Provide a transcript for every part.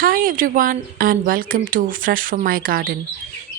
Hi everyone and welcome to Fresh from My Garden.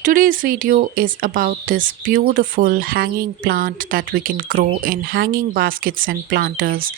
Today's video is about this beautiful hanging plant that we can grow in hanging baskets and planters.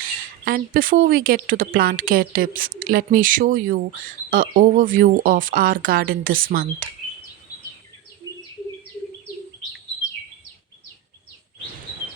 And before we get to the plant care tips, let me show you an overview of our garden this month.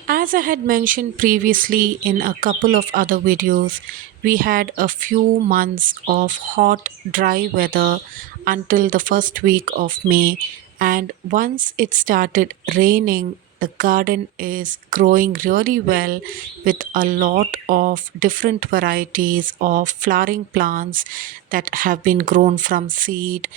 As I had mentioned previously in a couple of other videos, we had a few months of hot, dry weather until the first week of May, and once it started raining, the garden is growing really well with a lot of different varieties of flowering plants that have been grown from seed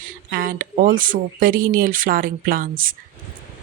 and also perennial flowering plants.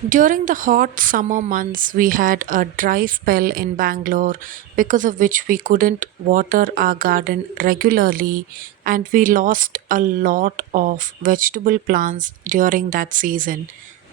During the hot summer months, we had a dry spell in Bangalore because of which we couldn't water our garden regularly and we lost a lot of vegetable plants during that season.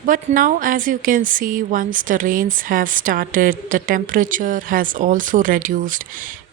But now, as you can see, once the rains have started, the temperature has also reduced,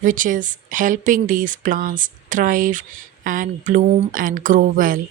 which is helping these plants thrive and bloom and grow well.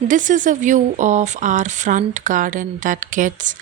This is a view of our front garden that gets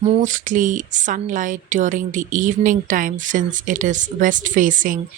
mostly sunlight during the evening time since it is west facing,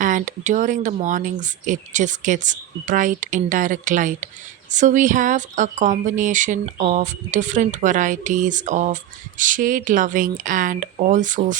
and during the mornings it just gets bright indirect light. So we have a combination of different varieties of shade loving and also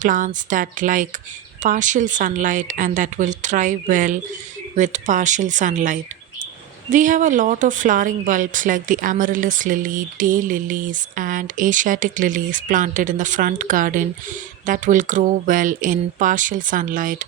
plants that like partial sunlight and that will thrive well with partial sunlight. We have a lot of flowering bulbs like the amaryllis lily, day lilies, and Asiatic lilies planted in the front garden that will grow well in partial sunlight.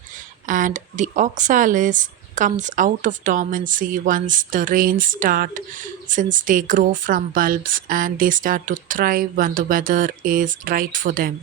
And the oxalis comes out of dormancy once the rains start, since they grow from bulbs and they start to thrive when the weather is right for them.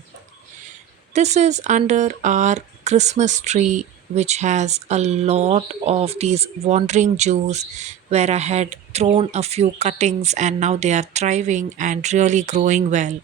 This is under our Christmas tree, which has a lot of these wandering Jews, where I had thrown a few cuttings and now they are thriving and really growing well.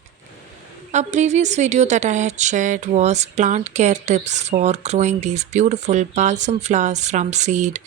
A previous video that I had shared was plant care tips for growing these beautiful balsam flowers from seed,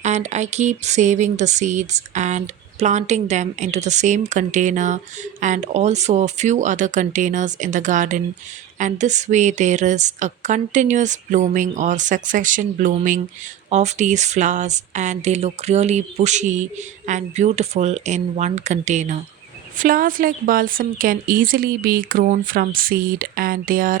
and I keep saving the seeds and planting them into the same container and also a few other containers in the garden, and this way there is a continuous blooming or succession blooming of these flowers and they look really bushy and beautiful in one container. Flowers like balsam can easily be grown from seed and they are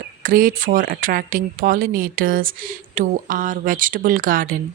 great for attracting pollinators to our vegetable garden.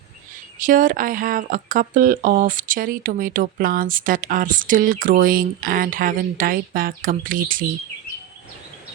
Here I have a couple of cherry tomato plants that are still growing and haven't died back completely.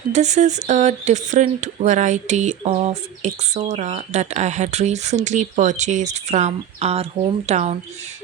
This is a different variety of Ixora that I had recently purchased from our hometown,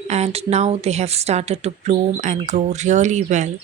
and now they have started to bloom and grow really well.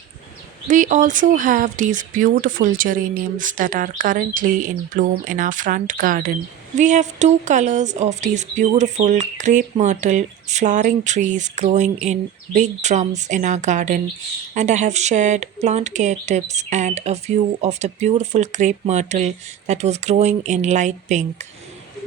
We also have these beautiful geraniums that are currently in bloom in our front garden. We have two colors of these beautiful crepe myrtle flowering trees growing in big drums in our garden, and I have shared plant care tips and a view of the beautiful crepe myrtle that was growing in light pink.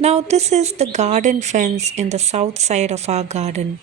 Now, this is the garden fence in the south side of our garden.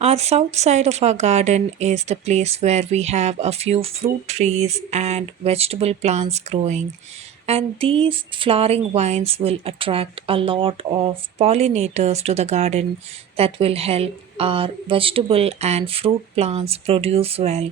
Our south side of our garden is the place where we have a few fruit trees and vegetable plants growing. And these flowering vines will attract a lot of pollinators to the garden that will help our vegetable and fruit plants produce well.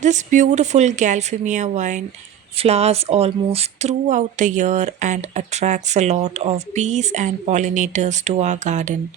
This beautiful Galphimia vine flowers almost throughout the year and attracts a lot of bees and pollinators to our garden.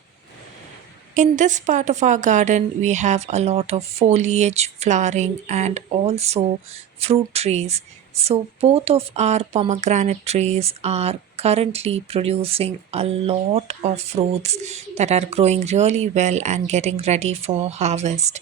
In this part of our garden, we have a lot of foliage, flowering, and also fruit trees. So, both of our pomegranate trees are currently producing a lot of fruits that are growing really well and getting ready for harvest.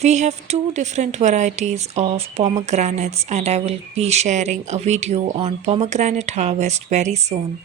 We have two different varieties of pomegranates, and I will be sharing a video on pomegranate harvest very soon.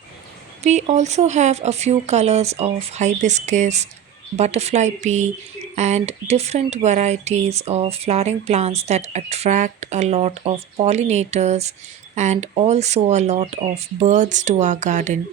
We also have a few colors of hibiscus, butterfly pea, and different varieties of flowering plants that attract a lot of pollinators and also a lot of birds to our garden.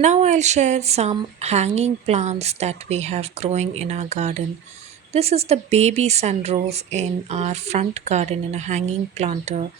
Now I'll share some hanging plants that we have growing in our garden. This is the baby sunrose in our front garden in a hanging planter.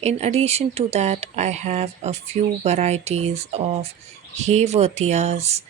In addition to that, I have a few varieties of Haworthias,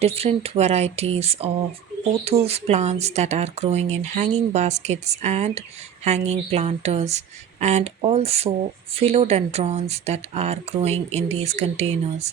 different varieties of pothos plants that are growing in hanging baskets and hanging planters, and also philodendrons that are growing in these containers.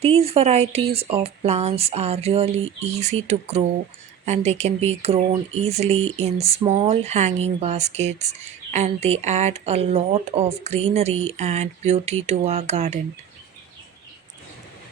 These varieties of plants are really easy to grow and they can be grown easily in small hanging baskets, and they add a lot of greenery and beauty to our garden.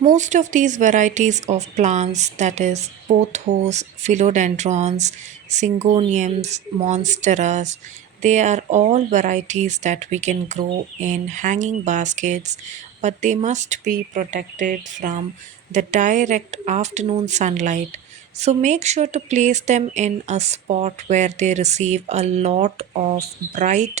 Most of these varieties of plants, that is, pothos, philodendrons, syngoniums, monsteras, they are all varieties that we can grow in hanging baskets, but they must be protected from the direct afternoon sunlight. So make sure to place them in a spot where they receive a lot of bright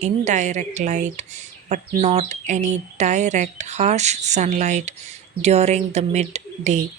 indirect light, but not any direct harsh sunlight during the midday.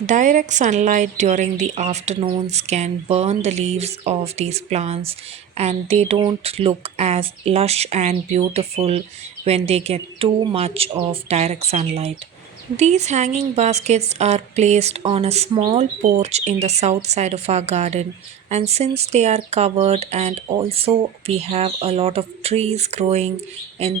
Direct sunlight during the afternoons can burn the leaves of these plants, and they don't look as lush and beautiful when they get too much of direct sunlight. These hanging baskets are placed on a small porch in the south side of our garden, and since they are covered, and also we have a lot of trees growing in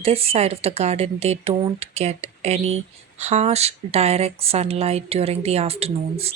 this side of the garden, they don't get any harsh direct sunlight during the afternoons.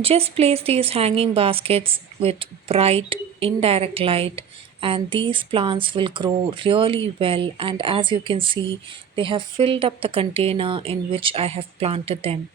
Just place these hanging baskets with bright indirect light, and these plants will grow really well. And as you can see, they have filled up the container in which I have planted them.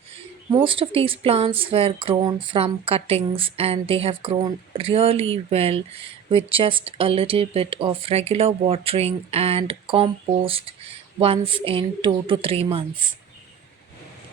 Most of these plants were grown from cuttings, and they have grown really well with just a little bit of regular watering and compost once in 2 to 3 months.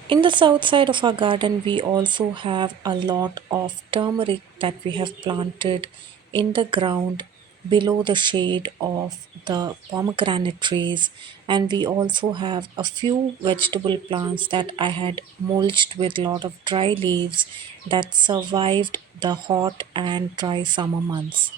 In the south side of our garden, we also have a lot of turmeric that we have planted in the ground below the shade of the pomegranate trees, and we also have a few vegetable plants that I had mulched with a lot of dry leaves that survived the hot and dry summer months.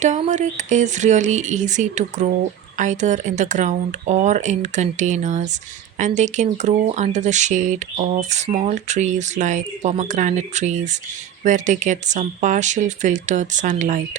Turmeric is really easy to grow either in the ground or in containers, and they can grow under the shade of small trees like pomegranate trees where they get some partial filtered sunlight.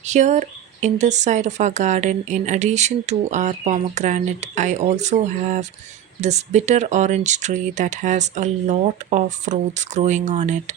Here in this side of our garden, in addition to our pomegranate, I also have this bitter orange tree that has a lot of fruits growing on it.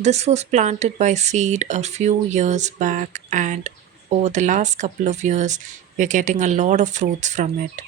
This was planted by seed a few years back, and over the last couple of years, we're getting a lot of fruits from it.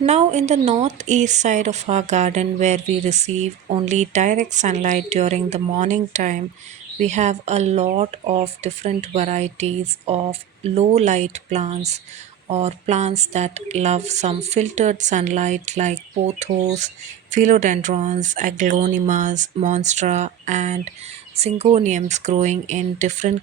Now, in the northeast side of our garden, where we receive only direct sunlight during the morning time, we have a lot of different varieties of low light plants or plants that love some filtered sunlight like pothos, philodendrons, aglaonimas, monstra, and syngoniums growing in different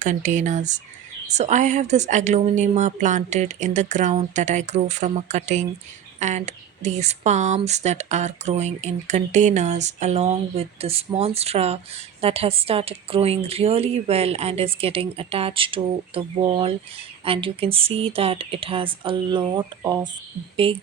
containers. So I have this aglaonema planted in the ground that I grew from a cutting, and these palms that are growing in containers along with this monstra that has started growing really well and is getting attached to the wall, and you can see that it has a lot of big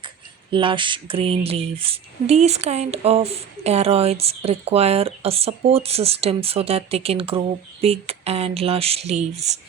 lush green leaves. These kind of aroids require a support system so that they can grow big and lush leaves.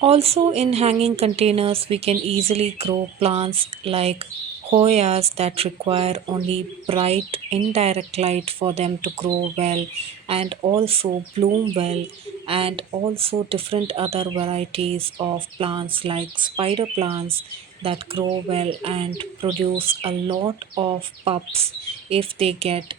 Also, in hanging containers, we can easily grow plants like Hoyas that require only bright, indirect light for them to grow well and also bloom well, and also different other varieties of plants like spider plants that grow well and produce a lot of pups if they get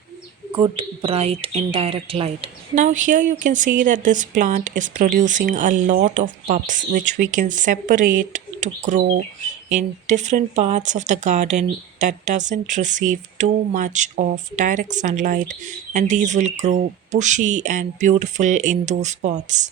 good bright indirect light. Now here you can see that this plant is producing a lot of pups which we can separate to grow in different parts of the garden that doesn't receive too much of direct sunlight, and these will grow bushy and beautiful in those spots.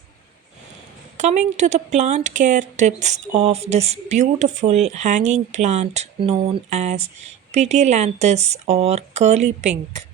Coming to the plant care tips of this beautiful hanging plant known as Pedilanthus or Curly Pink.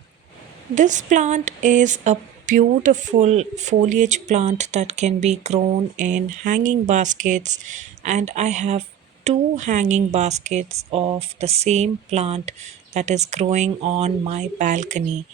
This plant is a beautiful foliage plant that can be grown in hanging baskets, and I have two hanging baskets of the same plant that is growing on my balcony.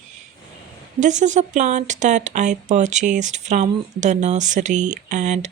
This is a plant that I purchased from the nursery, and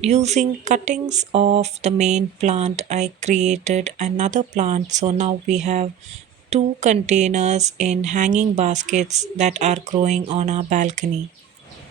using cuttings of the main plant, I created another plant. So now we have two containers in hanging baskets that are growing on our balcony.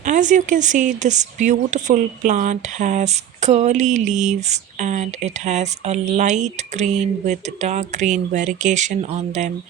As you can see, this beautiful plant has curly leaves and it has a light green with dark green variegation on them.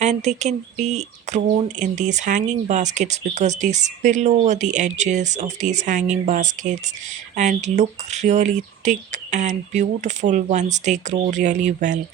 And they can be grown in these hanging baskets because they spill over the edges of these hanging baskets and look really thick and beautiful once they grow really well.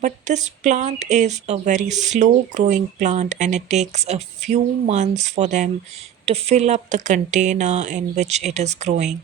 But this plant is a very slow growing plant and it takes a few months for them to fill up the container in which it is growing.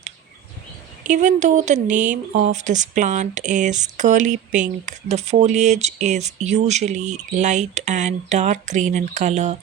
Even though the name of this plant is curly pink, the foliage is usually light and dark green in color.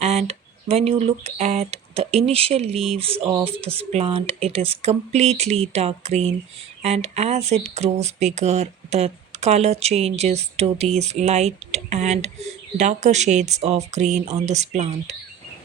And when you look at the initial leaves of this plant, it is completely dark green. And as it grows bigger, the color changes to these light and darker shades of green on this plant.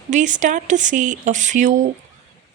We start to see a few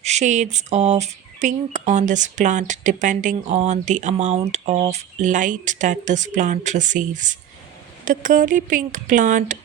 shades of pink on this plant depending on the amount of light that this plant receives. The curly pink plant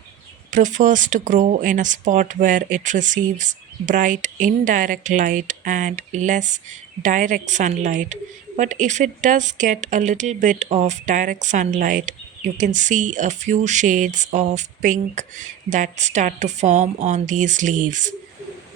prefers to grow in a spot where it receives bright indirect light and less direct sunlight. But if it does get a little bit of direct sunlight, you can see a few shades of pink that start to form on these leaves.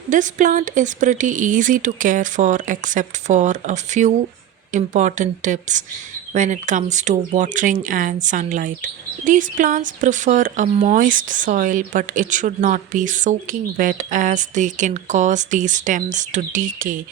This plant is pretty easy to care for except for a few important tips when it comes to watering and sunlight. These plants prefer a moist soil, but it should not be soaking wet as they can cause these stems to decay.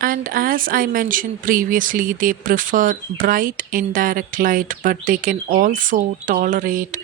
And as I mentioned previously, they prefer bright indirect light, but they can also tolerate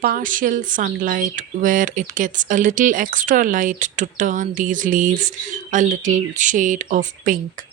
partial sunlight where it gets a little extra light to turn these leaves a little shade of pink.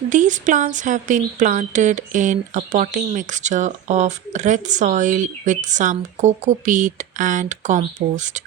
These plants have been planted in a potting mixture of red soil with some coco peat and compost.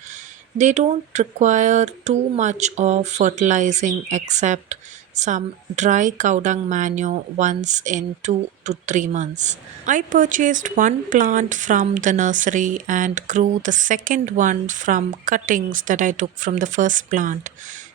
They don't require too much of fertilizing except some dry cow dung manure once in 2 to 3 months. I purchased one plant from the nursery and grew the second one from cuttings that I took from the first plant.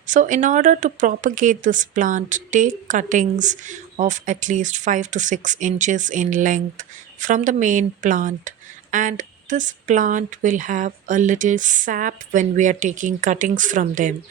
So, in order to propagate this plant, take cuttings of at least 5 to 6 inches in length from the main plant, and this plant will have a little sap when we are taking cuttings from them.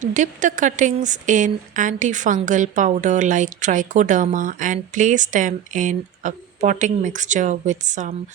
Dip the cuttings in antifungal powder like trichoderma and place them in a potting mixture with some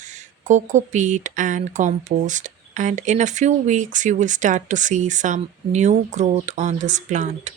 coco peat and compost. And in a few weeks, you will start to see some new growth on this plant.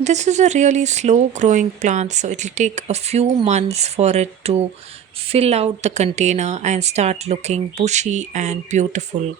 This is a really slow growing plant, so it will take a few months for it to fill out the container and start looking bushy and beautiful.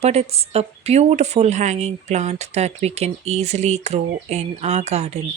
But it's a beautiful hanging plant that we can easily grow in our garden.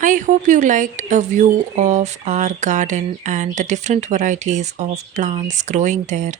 I hope you liked a view of our garden and the different varieties of plants growing there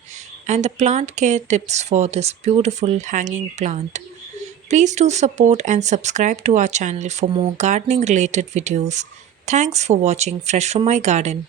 and the plant care tips for this beautiful hanging plant. Please do support and subscribe to our channel for more gardening related videos. Thanks for watching Fresh from my garden.